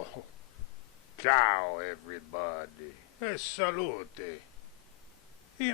Alfonso. Ciao, everybody. Salute.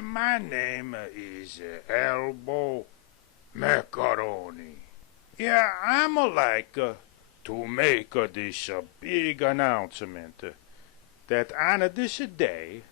My name is ELBOW MACARONI. Yeah, I'm like to make this big announcement that on this day,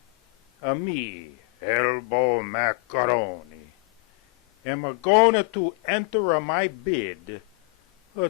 me, ELBOW MACARONI, am going to enter my bid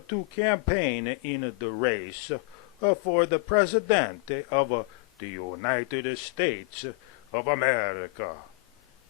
to campaign in the race for the President of the United States of America.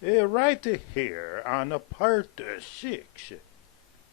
Right here on part 6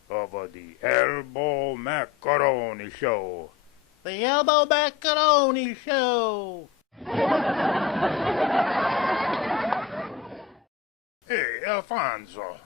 of the ELBOW Macaroni Show. The ELBOW Macaroni Show! Hey, Alfonso,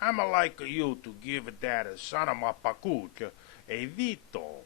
I'm like you to give that son of a pacuch a veto.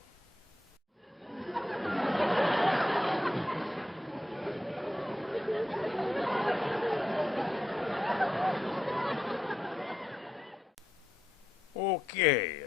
Okay,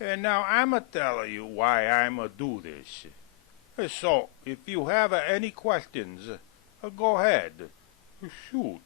and now I'm telling you why I'm do this. So, if you have any questions, go ahead, shoot.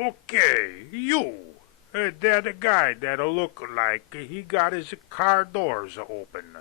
Okay, you, that guy that'll look like he got his car doors open.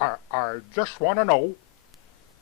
I just want to know,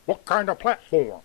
what kind of platform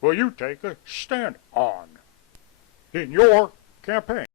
will you take a stand on in your campaign?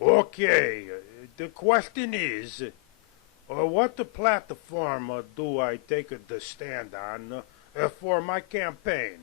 Okay, the question is, what platform do I take the stand on for my campaign?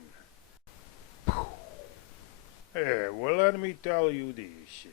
Well, let me tell you this.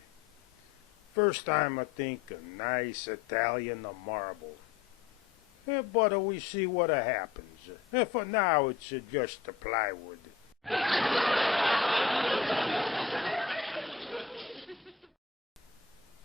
First time I think a nice Italian marble. But we see what happens. For now, it's just plywood.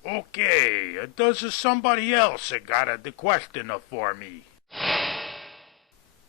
Okay, does somebody else got the question for me?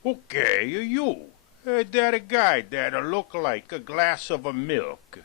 Okay, you. That guy that look like a glass of milk.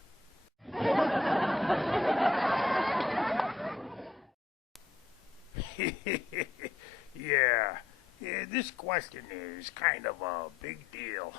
Yeah, this question is kind of a big deal.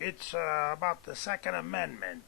It's about the Second Amendment.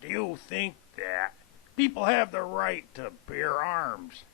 Do you think that people have the right to bear arms?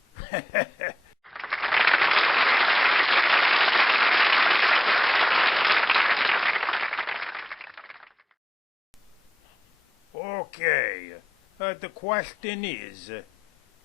Okay, the question is,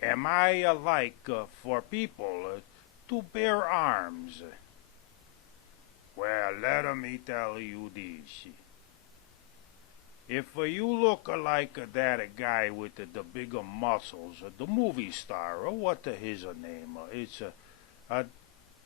am I like for people to bear arms? Well, let me tell you this. If you look like that guy with the bigger muscles, the movie star, what his name? It's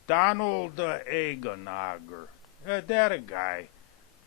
Donald Egenhager. That guy.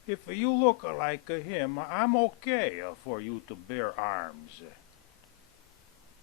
If you look like him, I'm okay for you to bear arms.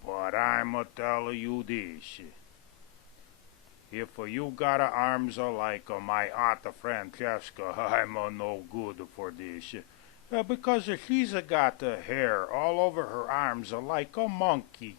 But I'm telling you this. If you got arms like my Aunt Francesca, I'm no good for this. Because she's got hair all over her arms like a monkey.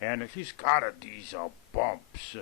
And she's got these bumps.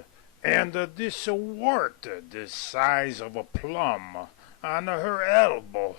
And this wart the size of a plum on her elbow.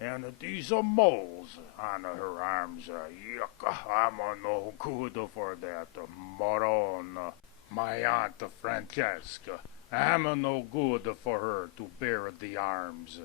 And these moles on her arms. Yuck, I'm no good for that. Moron. My Aunt Francesca. I'm no good for her to bear the arms.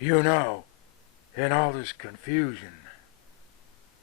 You know, in all this confusion,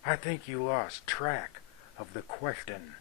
I think you lost track of the question.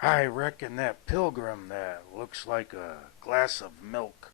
I reckon that pilgrim that looks like a glass of milk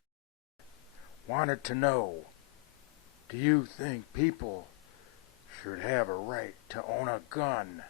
wanted to know, do you think people should have a right to own a gun?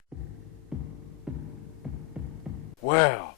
Well,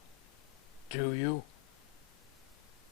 do you?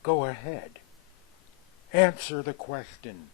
Go ahead. Answer the question.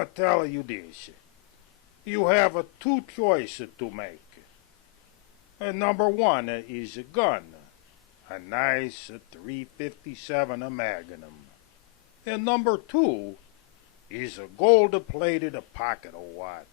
I'm telling you this. You have two choices to make. Number one is a gun, a nice 357 Magnum. And number two is a gold-plated pocket watch.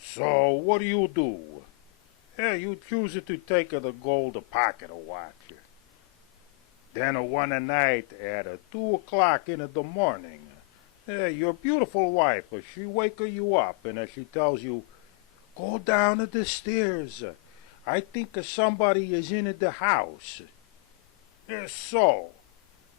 So what do? You choose to take the gold pocket watch. Then one night at 2 o'clock in the morning, your beautiful wife, she wake you up and she tells you, go down the stairs. I think somebody is in the house. So,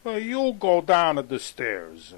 you go down the stairs,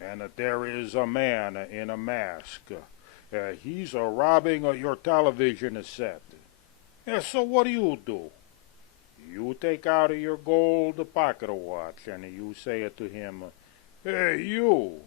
and there is a man in a mask. He's robbing your television set. So what do? You take out your gold pocket watch and you say to him, hey, you.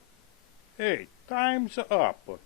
Hey, time's up.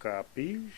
Capiche?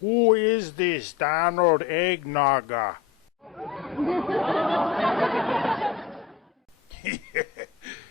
Who is this Donald Eggnogger?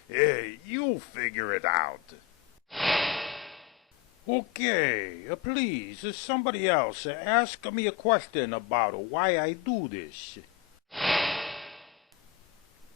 Hey, you figure it out. Okay, please, somebody else, ask me a question about why I do this.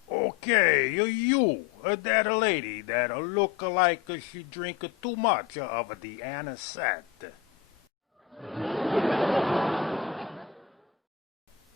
Okay, you, that lady that look like she drink too much of the anisette.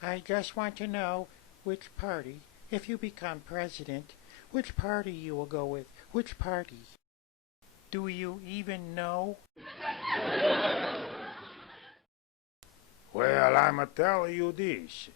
I just want to know which party, if you become president, which party you will go with. Which party? Do you even know? Well, I'm telling you this.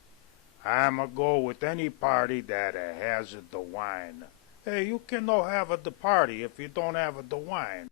I'm go with any party that has the wine. Hey, you cannot have the party if you don't have the wine.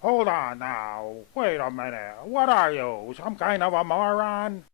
Hold on now. Wait a minute. What are you? Some kind of a moron?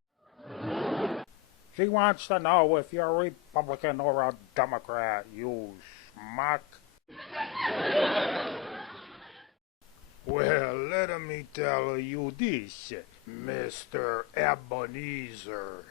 She wants to know if you're a Republican or a Democrat, you schmuck. Well, let me tell you this, Mr. Ebenezer.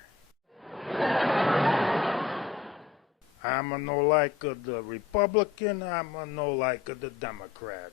I'm no like the Republican, I'm no like the Democrat.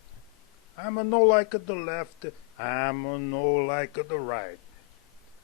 I'm no like the left, I'm no like the right.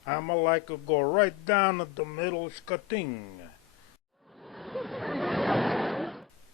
I'm like go right down the middle skating.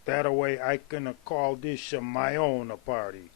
That way I can call this my own party.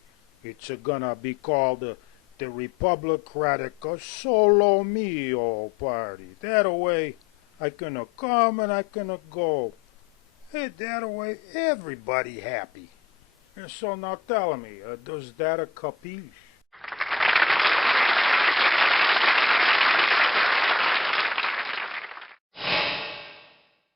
It's gonna be called the Republicatic Solo Mio Party. That way I can come and I can go. Hey, that way everybody happy. And so now tell me, does that a capiche?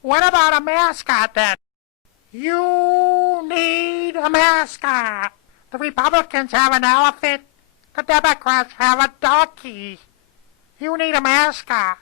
What about a mascot then? You need a mascot. The Republicans have an elephant. The Democrats have a donkey. You need a mascot.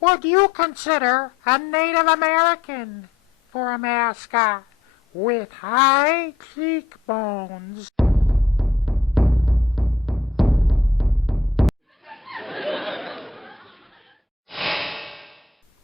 Would you consider a Native American for a mascot with high cheekbones?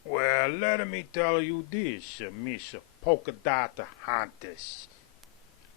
Well, let me tell you this, Miss Polka Dot Hunters.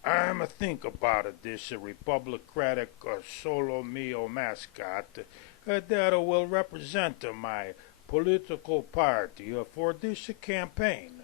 I'm a think about this Republicatic Solo Mio mascot that will represent my political party for this campaign.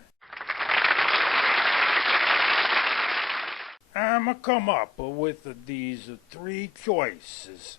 I'm come up with these three choices.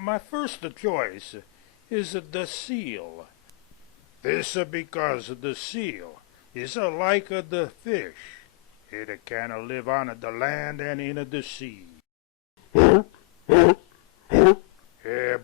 My first choice is the seal. This because the seal is like the fish. It can live on the land and in the sea. Yeah,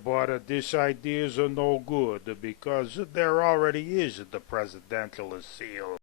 but this idea is no good because there already is the presidential seal.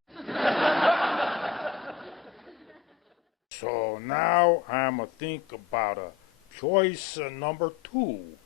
So now I'm think about choice number two.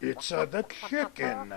It's the chicken.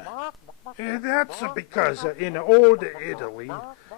That's because in old Italy,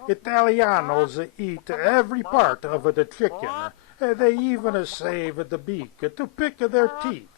Italianos eat every part of the chicken. They even save the beak to pick their teeth.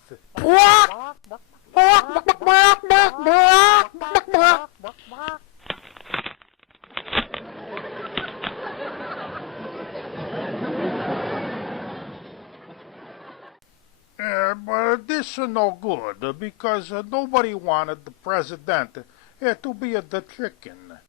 But this is no good because nobody wanted the president to be the chicken.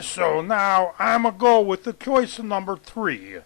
So now I'm a go with the choice number 3.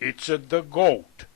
It's the goat.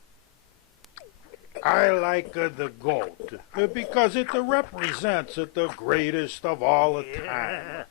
I like the goat because it represents the greatest of all time.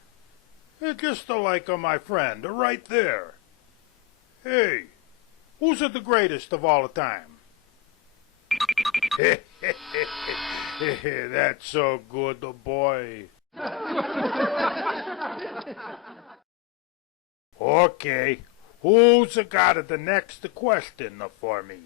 Just like my friend right there. Hey, who's the greatest of all time? That's so good, boy. Okay, who's got the next question for me?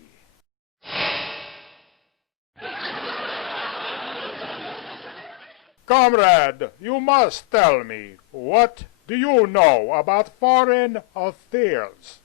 Comrade, you must tell me, what do you know about foreign affairs?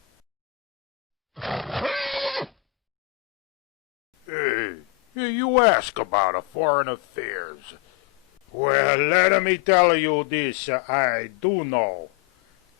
Hey, you ask about foreign affairs. Well, let me tell you this, I do know.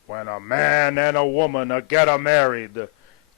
When a man and a woman get married,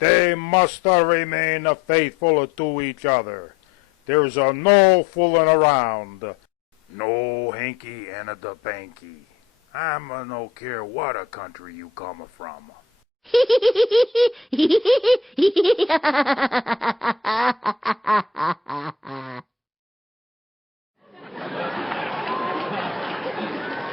they must remain faithful to each other. There's no fooling around. No hanky and the panky. I'm no care what a country you come from.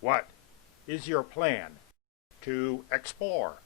What is your plan to explore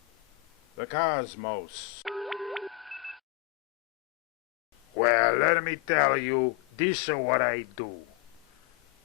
the cosmos? Well, let me tell you, this is what I do.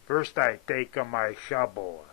First I take my shovel,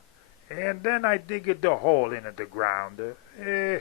and then I dig the hole in the ground, 2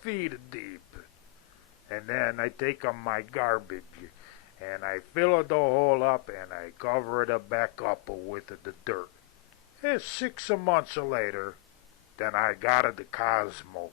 feet deep. And then I take my garbage, and I fill the hole up, and I cover it back up with the dirt. 6 months later, then I got the cosmos.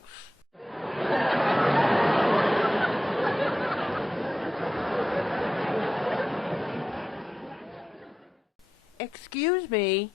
Excuse me.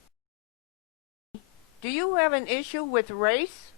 Do you have an issue with race?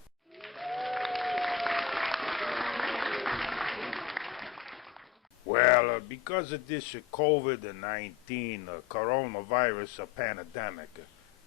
Well, because of this COVID-19 coronavirus pandemic,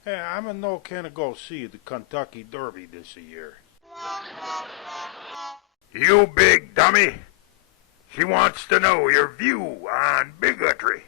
I'm no can go see the Kentucky Derby this year. You big dummy! She wants to know your view on bigotry.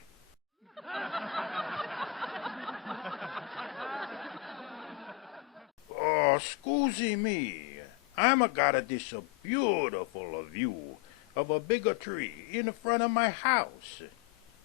Oh, scusi me. I'm got this beautiful view of a bigotry in front of my house.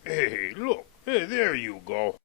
Hey, look, there you go.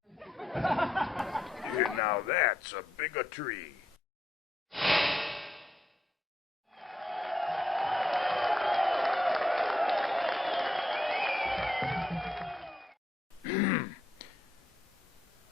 Now that's a bigotry.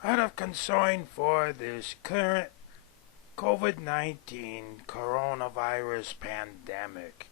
Out of concern for this current COVID-19 coronavirus pandemic,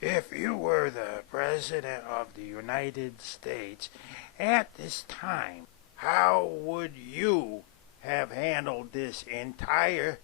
if you were the President of the United States at this time, how would you have handled this entire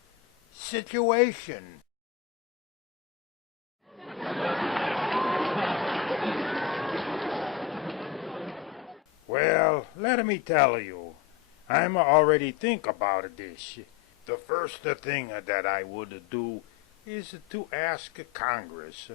situation? Well, let me tell you, I'm already think about this. The first thing that I would do is to ask Congress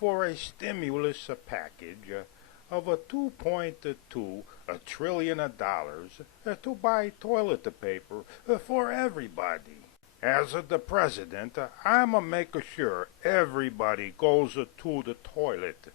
for a stimulus package of $2.2 trillion to buy toilet paper for everybody. As the president, I'ma make sure everybody goes to the toilet.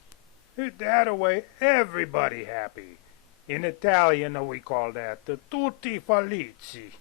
That way, everybody happy. In Italian, we call that tutti felici.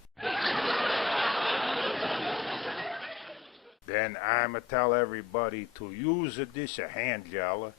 Then I'ma tell everybody to use this hand gel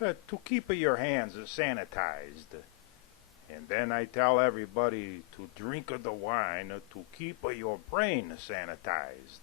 to keep your hands sanitized. And then I tell everybody to drink the wine to keep your brain sanitized.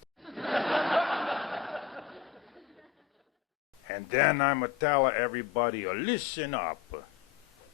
And then I'ma tell everybody, listen up.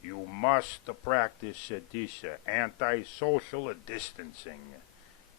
You must practice this anti-social distancing.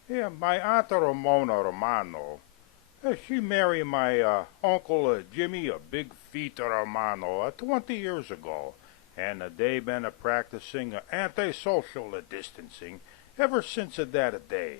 Yeah, my Aunt Ramona Romano, she married my Uncle Jimmy, a Big Feet Romano, 20 years ago. And they've been practicing anti-social distancing ever since that day.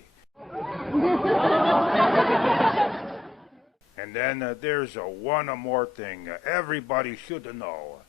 And then there's one more thing everybody should know.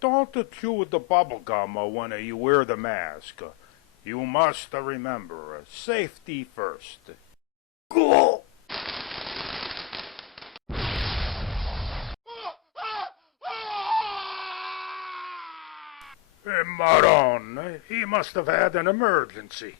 Don't chew the bubble gum when you wear the mask. You must remember, safety first. Go! Moron, he must have had an emergency.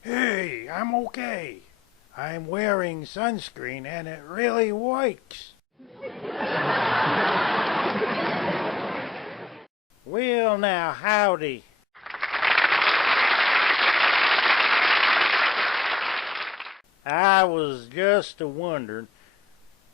Hey, I'm okay. I'm wearing sunscreen and it really works. Well, now, howdy. I was just wondering,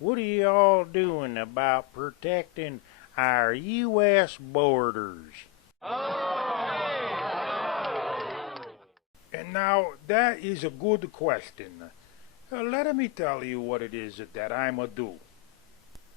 what are y'all doing about protecting our U.S. borders? And now, that is a good question. Let me tell you what it is that I'ma do.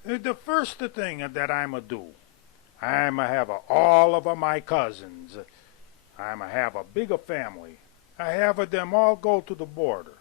The first thing that I'ma do, I'ma have all of my cousins. I'ma have a bigger family. I have them all go to the border.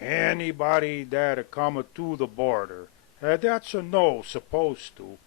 Anybody that come to the border, that's a no supposed to.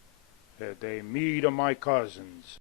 They meet my cousins.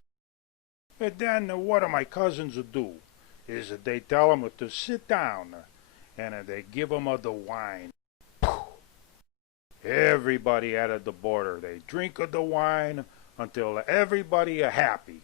And then what my cousins do is they tell them to sit down, and they give them the wine. Everybody at the border, they drink the wine until everybody happy.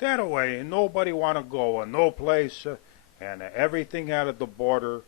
That way, nobody want to go no place, and everything at the border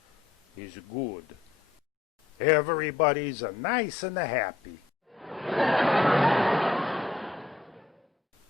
is good. Everybody's nice and happy.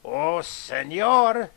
Oh, senor,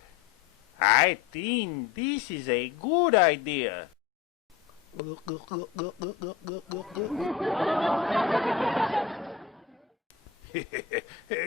I think this is a good idea.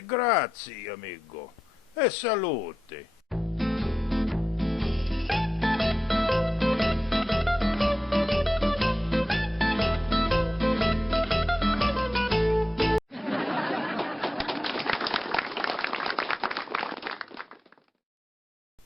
Grazie, amigo. E salute.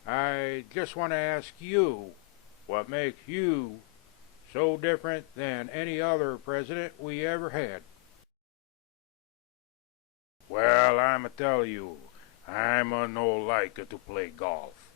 I just want to ask you, what makes you so different than any other president we ever had? Well, I'ma tell you, I'm no like to play golf.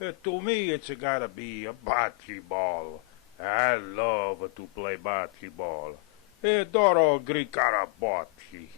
To me, it's gotta be a bocce ball. I love to play bocce ball. Adoro giocare a bocce.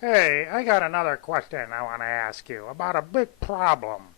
Hey, I got another question I want to ask you about a big problem.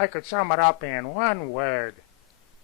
I could sum it up in one word.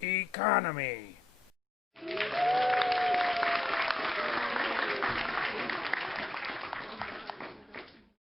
Economy.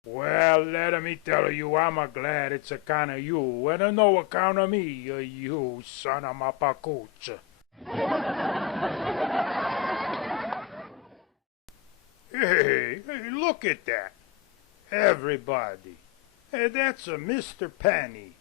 Well, let me tell you, I'm glad it's a kind of you, and no account of me, you son of a pacuch. Hey, look at that. Everybody. Hey, that's Mr. Penny.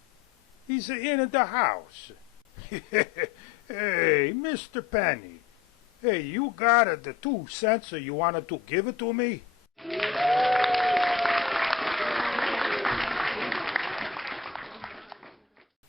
He's in the house. Hey, Mr. Penny. Hey, you got the 2 cents you wanted to give it to me?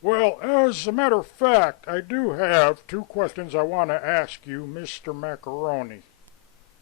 Well, as a matter of fact, I do have 2 questions I want to ask you, Mr. Macaroni.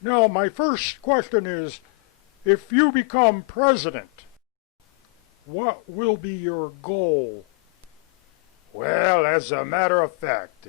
Now, my first question is, if you become president, what will be your goal? Well, as a matter of fact,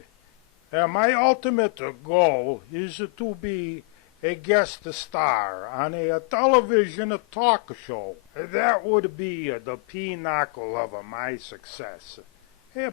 My ultimate goal is to be a guest star on a television talk show. That would be the pinnacle of my success.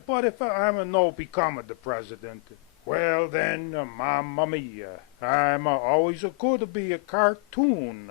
But if I'm no become the president, well then, mamma mia, I'm always could be a cartoon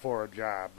for a job.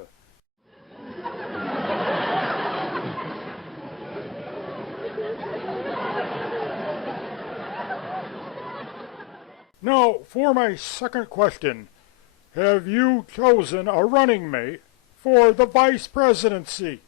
Now, for my second question, have you chosen a running mate for the vice presidency?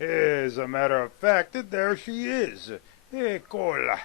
As a matter of fact, there she is. Eccola.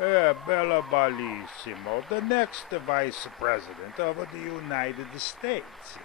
Bella Bellissimo, the next vice president of the United States.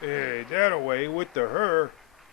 That way, with her,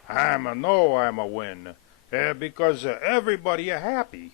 I'm a win. Because everybody happy.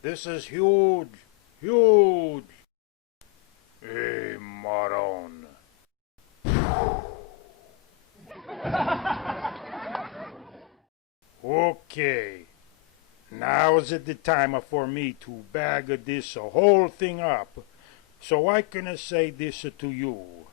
This is huge, huge. Hey, moron. Okay. Now is the time for me to bag this whole thing up, so I can say this to you.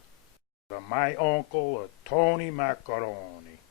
My uncle, Tony Macaroni.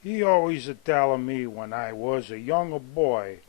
He always tell me when I was a young boy,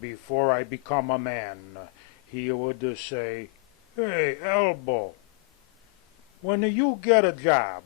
before I become a man, he would say, "Hey, Elbow, when you get a job,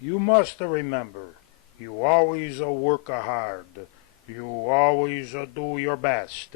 you must remember, you always work hard. You always do your best.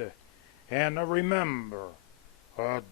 And remember,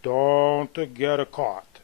don't get caught."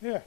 Yeah,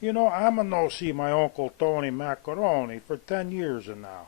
you know, I'm no see my Uncle Tony Macaroni for 10 years now.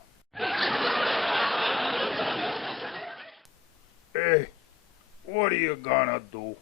Hey, what are you gonna do?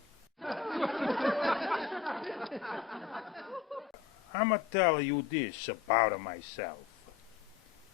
I'ma tell you this about myself.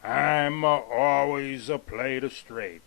I'm always played straight.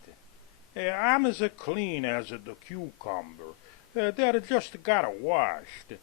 I'm as clean as the cucumber that just got washed.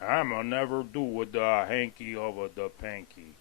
I'ma never do with the hanky over the panky.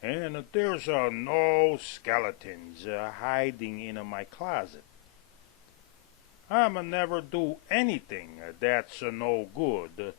And there's no skeletons hiding in my closet. I'ma never do anything that's no good.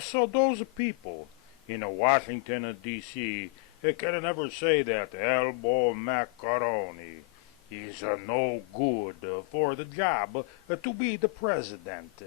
So those people in Washington, D.C. can never say that ELBOW MACARONI is no good for the job to be the president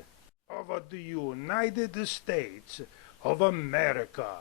of the United States of America.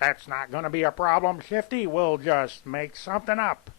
That's not gonna be a problem, Shifty. We'll just make something up.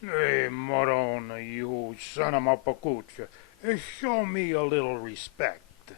Hey, moron, you son of a pacuch. Show me a little respect.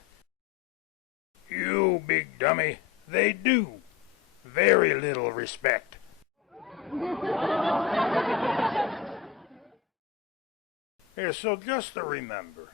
You big dummy, they do. Very little respect. So just remember,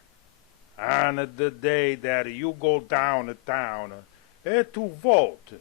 on the day that you go downtown to vote,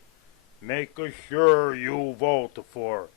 make sure you vote for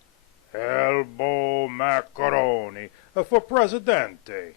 ELBOW MACARONI for Presidente.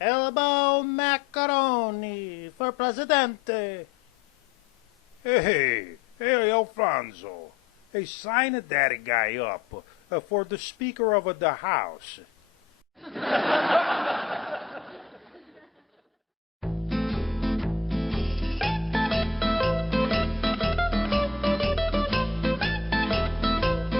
ELBOW MACARONI for Presidente. Hey, Alfonso. Hey, sign that guy up for the Speaker of the House.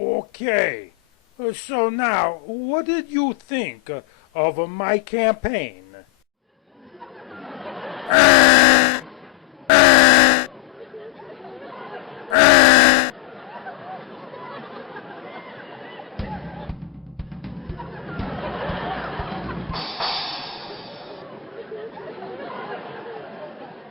Okay, so now, what did you think of my campaign?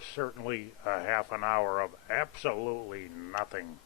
was certainly a half an hour of absolutely nothing.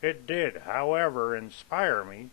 It did, however, inspire me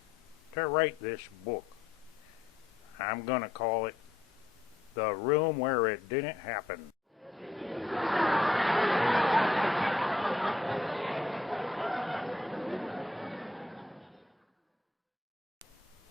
to write this book. I'm gonna call it The Room Where It Didn't Happen.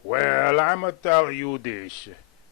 Well, I'ma tell you this.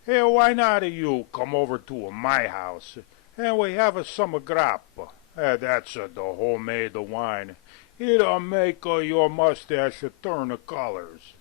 Hey, why not you come over to my house and we have some grappa? That's the homemade wine. It'll make your mustache turn colors.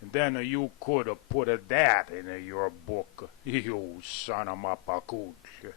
And then you could put that in your book, you son of a pacooch.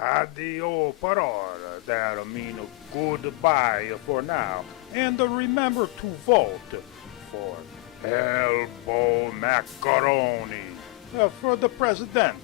Addio parole, that'll mean goodbye for now. And remember to vote for ELBOW MACARONI for the President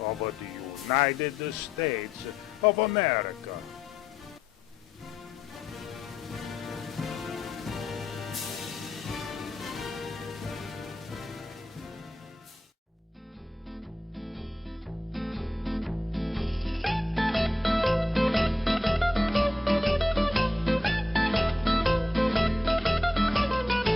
of the United States of America.